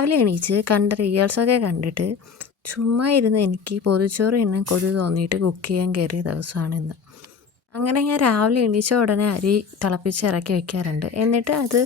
രാവിലെ എണീച്ച് കണ്ട റീൽസൊക്കെ കണ്ടിട്ട് ചുമ്മാ ഇരുന്ന് എനിക്ക് പൊതിച്ചോറ് തിന്നാൻ കൊതി തോന്നിയിട്ട് കുക്ക് ചെയ്യാൻ കയറിയ ദിവസമാണിന്ന്. അങ്ങനെ ഞാൻ രാവിലെ എണീച്ച ഉടനെ അരി തിളപ്പിച്ച് ഇറക്കി വെക്കാറുണ്ട്. എന്നിട്ട് അത്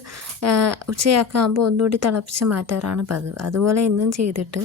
ഉച്ചയൊക്കെ ആകുമ്പോൾ ഒന്നുകൂടി തിളപ്പിച്ച് മാറ്റാറാണ് പതിവ്. അതുപോലെ ഇന്നും ചെയ്തിട്ട്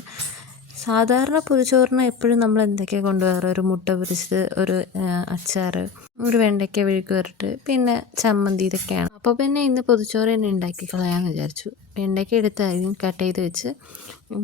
സാധാരണ പൊതിച്ചോറിന് എപ്പോഴും നമ്മൾ എന്തൊക്കെയാണ് കൊണ്ടുപോകാറ്? ഒരു മുട്ട പൊരിച്ചത്, ഒരു അച്ചാർ, ഒരു വെണ്ടയ്ക്ക മെഴുക്ക് വരട്ട്, പിന്നെ ചമ്മന്തി, ഇതൊക്കെയാണ്. അപ്പോൾ പിന്നെ ഇന്ന് പൊതിച്ചോറ് തന്നെ ഉണ്ടാക്കി കളയാമെന്ന് വിചാരിച്ചു. വെണ്ടയ്ക്ക എടുത്ത് അരിഞ്ഞ് കട്ട് ചെയ്ത് വെച്ച്,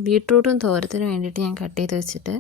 ബീട്രൂട്ടും തോരത്തിന് വേണ്ടിയിട്ട് ഞാൻ കട്ട് ചെയ്ത് വെച്ചിട്ട്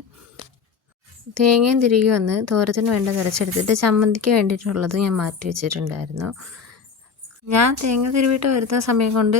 തേങ്ങയും തിരികെ വന്ന് തോരത്തിന് വേണ്ട അരച്ചെടുത്തിട്ട് ചമ്മന്തിക്ക് വേണ്ടിയിട്ടുള്ളത് ഞാൻ മാറ്റി വെച്ചിട്ടുണ്ടായിരുന്നു. ഞാൻ തേങ്ങ തിരുവിയിട്ട് വരുന്ന സമയം കൊണ്ട്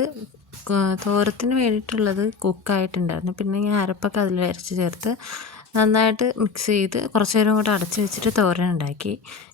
തോരത്തിന് വേണ്ടിയിട്ടുള്ളത് കുക്കായിട്ടുണ്ടായിരുന്നു. പിന്നെ ഞാൻ അരപ്പൊക്കെ അതിൽ അരച്ച് ചേർത്ത് നന്നായിട്ട് മിക്സ് ചെയ്ത് കുറച്ച് നേരം കൂടെ അടച്ച് വെച്ചിട്ട് തോരൻ ഉണ്ടാക്കി.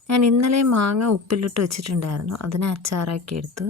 ഞാൻ ഇന്നലെ മാങ്ങ ഉപ്പിലിട്ട് വെച്ചിട്ടുണ്ടായിരുന്നു, അതിനെ അച്ചാറാക്കി എടുത്തു.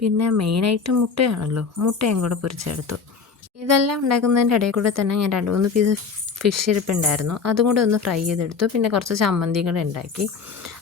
പിന്നെ മെയിനായിട്ട് മുട്ടയാണല്ലോ, മുട്ടയും കൂടെ പൊരിച്ചെടുത്തു. ഇതെല്ലാം ഉണ്ടാക്കുന്നതിൻ്റെ ഇടയിൽ കൂടെ തന്നെ ഞാൻ 2-3 പീസ് ഫിഷ് ഇരിപ്പുണ്ടായിരുന്നു, അതും കൂടെ ഒന്ന് ഫ്രൈ ചെയ്തെടുത്തു. പിന്നെ കുറച്ച് ചമ്മന്തിയും കൂടെ ഉണ്ടാക്കി.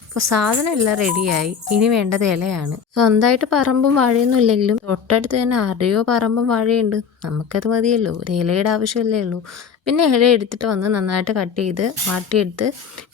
അപ്പോൾ സാധനം എല്ലാം റെഡിയായി. ഇനി വേണ്ടത് ഇലയാണ്. സ്വന്തമായിട്ട് പറമ്പും വാഴയൊന്നും ഇല്ലെങ്കിലും തൊട്ടടുത്ത് തന്നെ ആരുടെയോ പറമ്പും വാഴയുണ്ട്, നമുക്കത് മതിയല്ലോ, ഒരു ഇലയുടെ ആവശ്യമല്ലേ ഉള്ളൂ. പിന്നെ ഇല എടുത്തിട്ട് വന്ന് നന്നായിട്ട് കട്ട് ചെയ്ത് വാട്ടിയെടുത്ത്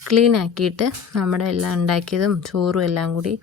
ക്ലീൻ ആക്കിയിട്ട് നമ്മുടെ എല്ലാം ഉണ്ടാക്കിയതും ചോറും എല്ലാം കൂടി,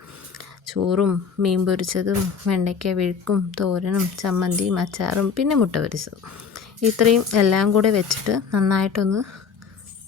ചോറും മീൻ പൊരിച്ചതും വെണ്ടയ്ക്ക മെഴുക്കും തോരനും ചമ്മന്തിയും അച്ചാറും പിന്നെ മുട്ട പൊരിച്ചതും, ഇത്രയും എല്ലാം കൂടെ വെച്ചിട്ട് നന്നായിട്ടൊന്ന്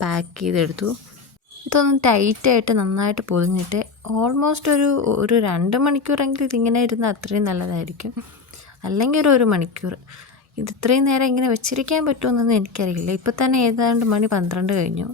പാക്ക് ചെയ്തെടുത്തു. ഇതൊന്ന് ടൈറ്റായിട്ട് നന്നായിട്ട് പൊതിഞ്ഞിട്ട് ഓൾമോസ്റ്റ് ഒരു 2 മണിക്കൂറെങ്കിലും ഇതിങ്ങനെ ഇരുന്ന് അത്രയും നല്ലതായിരിക്കും. അല്ലെങ്കിൽ ഒരു 1 മണിക്കൂർ. ഇത് ഇത്രയും നേരം ഇങ്ങനെ വെച്ചിരിക്കാൻ പറ്റുമെന്നൊന്നും എനിക്കറിയില്ല. ഇപ്പം തന്നെ ഏതാണ്ട് മണി 12 കഴിഞ്ഞു.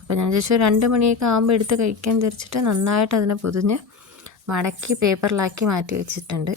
അപ്പോൾ ഞാൻ വിചാരിച്ചു 2 മണിയൊക്കെ ആകുമ്പോൾ എടുത്ത് കഴിക്കാൻ വിചാരിച്ചിട്ട് നന്നായിട്ട് അതിനെ പൊതിഞ്ഞ് മടക്കി പേപ്പറിലാക്കി മാറ്റി വെച്ചിട്ടുണ്ട്.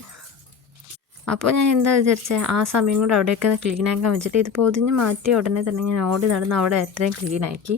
അപ്പോൾ ഞാൻ എന്താ വിചാരിച്ചത്, ആ സമയം കൊണ്ട് അവിടെയൊക്കെ ക്ലീനാക്കാൻ വെച്ചിട്ട് ഇത് പൊതിഞ്ഞ് മാറ്റിയ ഉടനെ തന്നെ ഞാൻ ഓടി നടന്ന് അവിടെ എത്രയും ക്ലീനാക്കി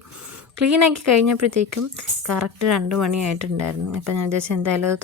കഴിഞ്ഞപ്പോഴത്തേക്കും കറക്റ്റ് 2 മണിയായിട്ടുണ്ടായിരുന്നു. അപ്പോൾ ഞാൻ വിചാരിച്ചു എന്തായാലും അത്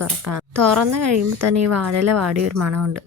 തുറന്ന് കഴിയുമ്പോൾ തന്നെ ഈ വാഴയില വാടിയൊരു മണമുണ്ട്.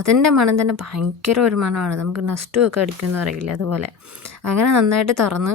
അതിൻ്റെ മണം തന്നെ ഭയങ്കര ഒരു മണമാണ്, നമുക്ക് നഷ്ടമൊക്കെ അടിക്കുമെന്ന് പറയില്ല, അതുപോലെ. അങ്ങനെ നന്നായിട്ട് തുറന്ന്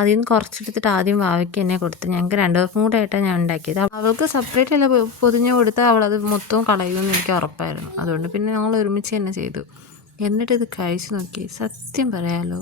അതിൽ നിന്ന് കുറച്ചെടുത്തിട്ട് ആദ്യം വാവയ്ക്ക് തന്നെ കൊടുത്ത്. ഞങ്ങൾക്ക് 2 പേർക്കും കൂടെ ആയിട്ടാണ് ഞാൻ ഉണ്ടാക്കിയത്. അവൾക്ക് സെപ്പറേറ്റ് അല്ല പൊതിഞ്ഞ് കൊടുത്താൽ അവളത് മൊത്തവും കളയുമെന്ന് എനിക്ക് ഉറപ്പായിരുന്നു. അതുകൊണ്ട് പിന്നെ ഞങ്ങൾ ഒരുമിച്ച് തന്നെ ചെയ്തു. എന്നിട്ട് ഇത് കഴിച്ച് നോക്കി. സത്യം പറയാമല്ലോ,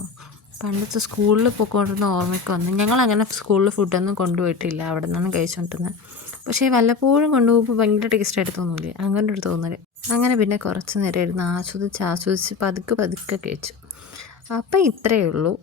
പണ്ടത്തെ സ്കൂളിൽ പോയിക്കൊണ്ടിരുന്ന ഓർമ്മയ്ക്ക് വന്ന്. ഞങ്ങളങ്ങനെ സ്കൂളിൽ ഫുഡൊന്നും കൊണ്ടുപോയിട്ടില്ല, അവിടെ നിന്നാണ് കഴിച്ചുകൊണ്ടിരുന്നത്. പക്ഷേ വല്ലപ്പോഴും കൊണ്ടുപോകുമ്പോൾ ഭയങ്കര ടേസ്റ്റായിട്ട് തോന്നില്ലേ, അങ്ങനെ ഒരു തോന്നൽ. അങ്ങനെ പിന്നെ കുറച്ച് നേരം ഇരുന്ന് ആസ്വദിച്ച് പതുക്കെ കഴിച്ചു. അപ്പം ഇത്രയേ ഉള്ളൂ.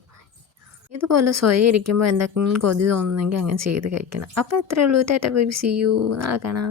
ഇതുപോലെ സ്വയം ഇരിക്കുമ്പോൾ എന്തെങ്കിലും കൊതി തോന്നുന്നെങ്കിൽ അങ്ങനെ ചെയ്ത് കഴിക്കണം. അപ്പോൾ ഇത്രയേ ഉള്ളൂ. Tata bye bye, see you, നാളെ കാണാം.